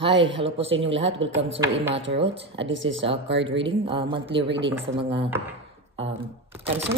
Hi, hello po sa inyong lahat. Welcome to Ima Tarot. This is card reading, monthly reading sa mga Cancer.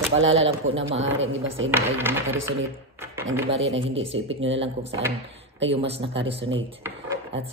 So, paalala lang po na maaari ang iba sa inyo ay nakaresonate. Ang iba rin ay hindi. So, ipit nyo na lang kung saan kayo mas nakaresonate. At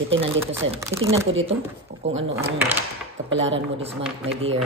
titingnan ko dito kung ano ang kapalaran mo this month, my dear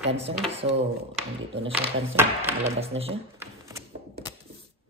Cancer. So, nandito na siya, Cancer. Malabas na siya.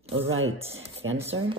Alright, Cancer.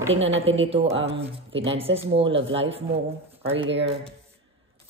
Tingnan natin dito ang finances mo, love life mo, career,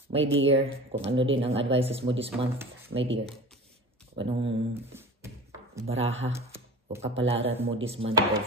my dear. Kung ano din ang advices mo this month, my dear. Kung anong baraha o kapalaran mo this month of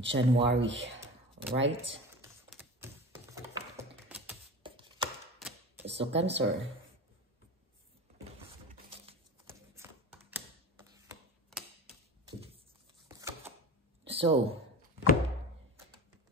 January. Right? So, Cancer. So,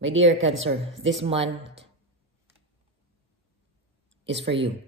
my dear Cancer, this month is for you.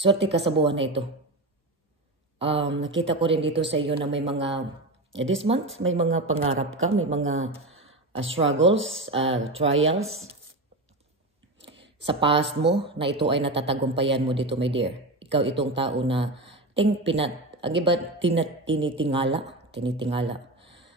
Swerte ka sa buwan na ito. Nakita ko rin dito sa iyo na may mga, this month, may mga pangarap ka, may mga struggles, trials sa past mo na ito ay natatagumpayan mo dito, my dear. Ikaw itong tao na, ang iba tinitingala.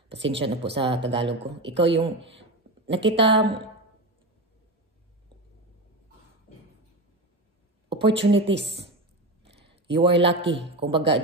Pasensya na po sa Tagalog ko. Ikaw yung nakita opportunities. You are lucky. Kung baga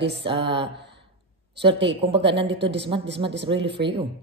swerte, kung baga nandito this month is really for you.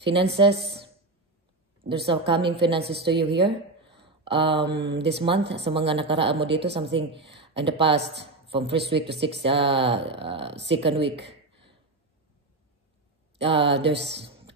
Finances, there's a coming finances to you here. This month, sa mga nakaraan mo dito, something in the past, from first week to second week,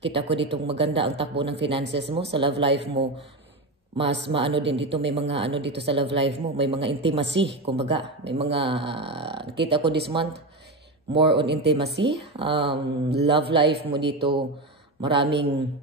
kita ko ditong maganda ang takbo ng finances mo. Sa love life mo, mas maano din dito, may mga ano dito sa love life mo, may mga intimacy, kumbaga, may mga, kita ko this month, more on intimacy. Love life mo dito, maraming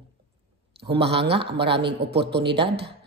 humahanga, maraming oportunidad.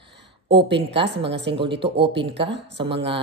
Open ka sa mga single dito, open ka sa mga,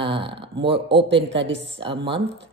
more open ka this month.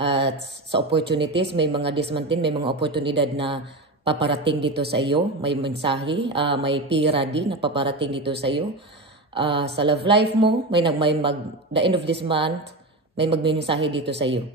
At sa opportunities, may mga this month din, may mga oportunidad na paparating dito sa iyo. May mensahe, may pira din na paparating dito sa iyo. Sa love life mo, the end of this month, may magmensahe dito sa iyo.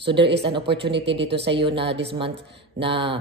So there is an opportunity dito sa iyo na this month na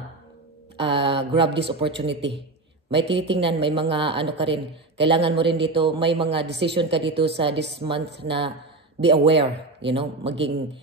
grab this opportunity. May titingnan, may mga ano ka rin, kailangan mo rin dito, may mga decision ka dito sa this month na be aware, you know, maging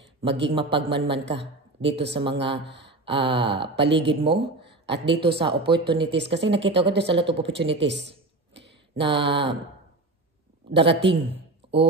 mapagmanman ka dito sa mga paligid mo at dito sa opportunities. Kasi nakita ko dito sa lot of opportunities na darating o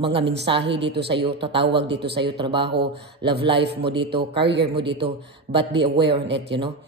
mga mensahe dito sa iyo, tatawag dito sa iyo, trabaho, love life mo dito, career mo dito, but be aware on it, you know.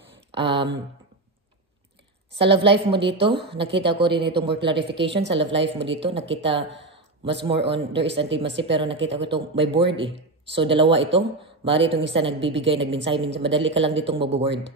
Sa love life mo dito, nakita ko rin itong more clarification. Sa love life mo dito, nakita mas more on, there is intimacy, pero nakita ko itong may board eh. So, dalawa ito. Bari itong isa nagbibigay, nagmensahe. Madali ka lang ditong maboboard.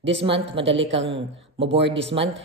This month, madali kang maboard this month.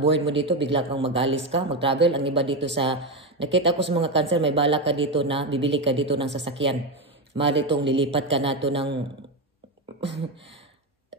Board mo dito, bigla kang mag-alis ka, mag-travel. Ang iba dito sa, nakita ko sa mga Cancer, may bala ka dito na bibili ka dito ng sasakyan. Bari itong lilipat ka na ito ng...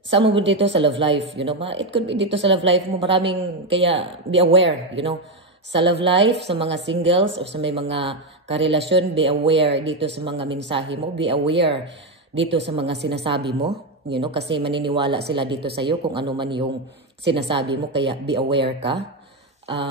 Sama mo dito sa love life, you know. It could be dito sa love life mo, maraming, kaya be aware, you know. Sa love life, sa mga singles, o sa may mga karelasyon, be aware dito sa mga mensahe mo. Be aware dito sa mga sinasabi mo. You know, kasi maniniwala sila dito sa iyo kung ano man yung sinasabi mo. Kaya be aware ka.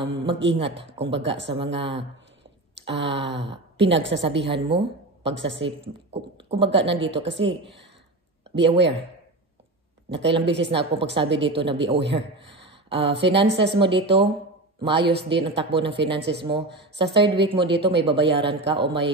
Mag-ingat, kung baga, sa mga pinagsasabihan mo. Kung baga nandito, kasi be aware. Nakailang beses na ako pagsabi dito na be aware. Finances mo dito, maayos din ang takbo ng finances mo. Sa third week mo dito, may babayaran ka o may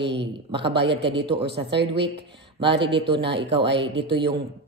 makabayad ka dito. Or sa third week, maaari dito na ikaw ay dito yung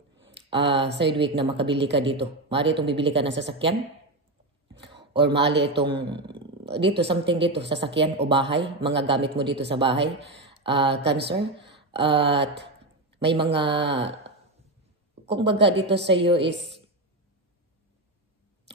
third week na makabili ka dito. Maaari itong bibili ka ng sasakyan. Or maaari itong dito, something dito, sasakyan o bahay. Mga gamit mo dito sa bahay. Cancer. At may mga, kung baga dito sa iyo is,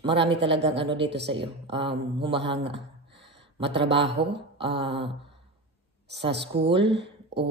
marami talagang ano dito sa iyo, humahanga, matrabaho, sa school o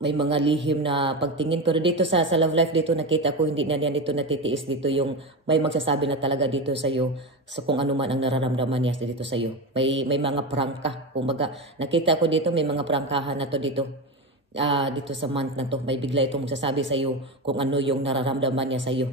may mga lihim na pagtingin. Pero dito sa love life dito, nakita ko hindi na yan dito natitiis dito yung may magsasabi na talaga dito sa'yo sa kung ano man ang nararamdaman niya dito sa'yo. May mga prangka. Kumbaga, nakita ko dito may mga prangkahan na to dito. Dito sa month na to. May bigla itong magsasabi sa'yo kung ano yung nararamdaman niya sa'yo.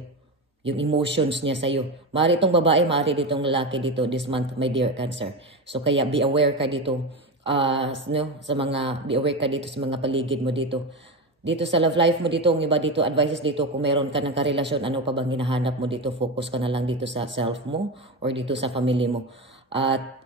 Yung emotions niya sa'yo. Maaari itong babae, maaari ditong lalaki dito this month, my dear Cancer. So kaya be aware ka dito. Sa mga, be aware ka dito sa mga paligid mo dito. Dito sa love life mo dito, ang iba dito, advices dito, kung meron ka ng karelasyon, ano pa bang hinahanap mo dito, focus ka na lang dito sa self mo or dito sa family mo. At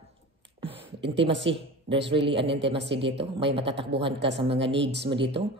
intimacy, there's really an intimacy dito. May matatakbuhan ka sa mga needs mo dito,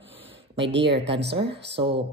my dear Cancer. So,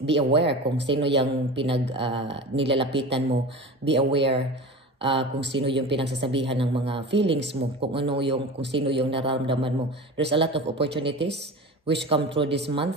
be aware kung sino yung nilalapitan mo. Be aware kung sino yung pinagsasabihan ng mga feelings mo, kung sino yung nararamdaman mo. There's a lot of opportunities which come through this month.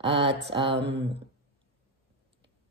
At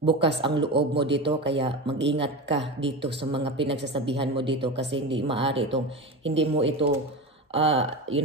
bukas ang loob mo dito, kaya mag-ingat ka dito sa mga pinagsasabihan mo dito kasi hindi maaari itong, hindi mo ito,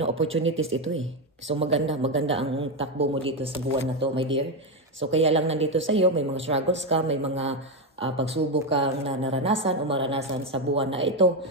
opportunities ito eh. So maganda ang takbo mo dito sa buwan na to, my dear. So kaya lang nandito sa iyo, may mga struggles ka, may mga pagsubok kang na naranasan o maranasan sa buwan na ito.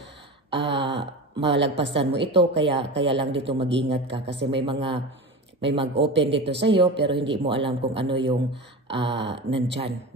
Malagpasan mo ito, kaya lang dito mag-ingat ka kasi may mag-open dito sa iyo pero hindi mo alam kung ano yung nandyan,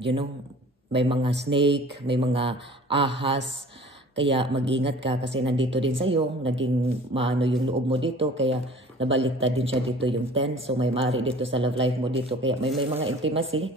may mga snake, may mga ahas, kaya mag-ingat ka kasi nandito din sa iyo, naging maano yung loob mo dito, kaya nabaliktad din siya dito yung 10. So may maaari dito sa love life mo dito, kaya may mga intimacy,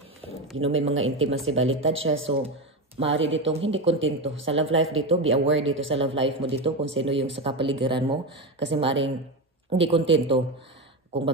may mga intimacy, baliktad siya. So maaari ditong hindi kontento sa love life dito. Be aware dito sa love life mo dito kung sino yung sa kapaligiran mo, kasi maaaring hindi kontento. Kung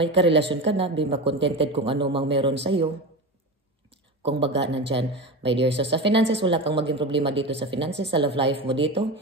may karelasyon ka na, be contented kung ano mang meron sa iyo. Kung baga nandyan, my dear. So sa finances, wala kang maging problema dito sa finances, sa love life mo dito.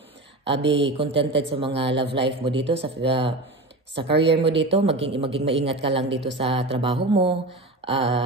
Be contented sa mga love life mo dito, sa career mo dito. Maging maingat ka lang dito sa trabaho mo,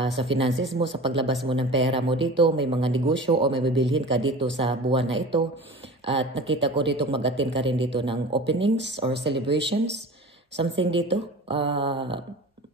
sa finances mo, sa paglabas mo ng pera mo dito. May mga negosyo o may bibilhin ka dito sa buwan na ito. At nakita ko dito mag-attend ka rin dito ng openings or celebrations. Something dito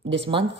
this month.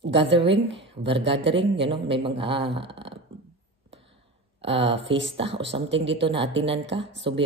Gathering, may mga fiesta o something dito na atinan ka. So,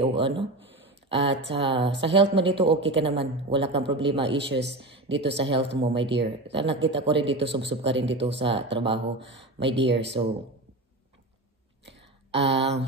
At sa health mo dito, okay ka naman. Wala kang problema, issues dito sa health mo, my dear. Nakita ko rin dito, subsub ka rin dito sa trabaho, my dear. So,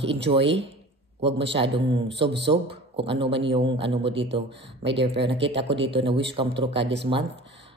enjoy. Huwag masyadong sob-sob kung ano man yung ano mo dito, my dear. Pero nakita ko dito na wish come true ka this month.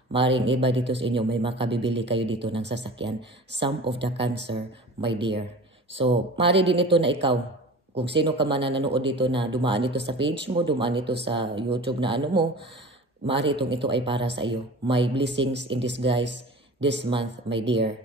Maring iba dito sa inyo, may makabibili kayo dito ng sasakyan. Some of the Cancer, my dear. So, maaari din ito na ikaw, kung sino ka man na nanood dito na dumaan ito sa page mo, dumaan ito sa YouTube na ano mo, maaari ito ay para sa iyo. My blessings in disguise this month, my dear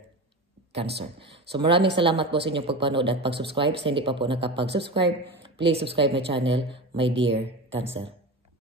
Cancer. So, maraming salamat po sa inyong pagpanood at pag-subscribe. Sa hindi pa po nakapag-subscribe, please subscribe my channel, my dear Cancer.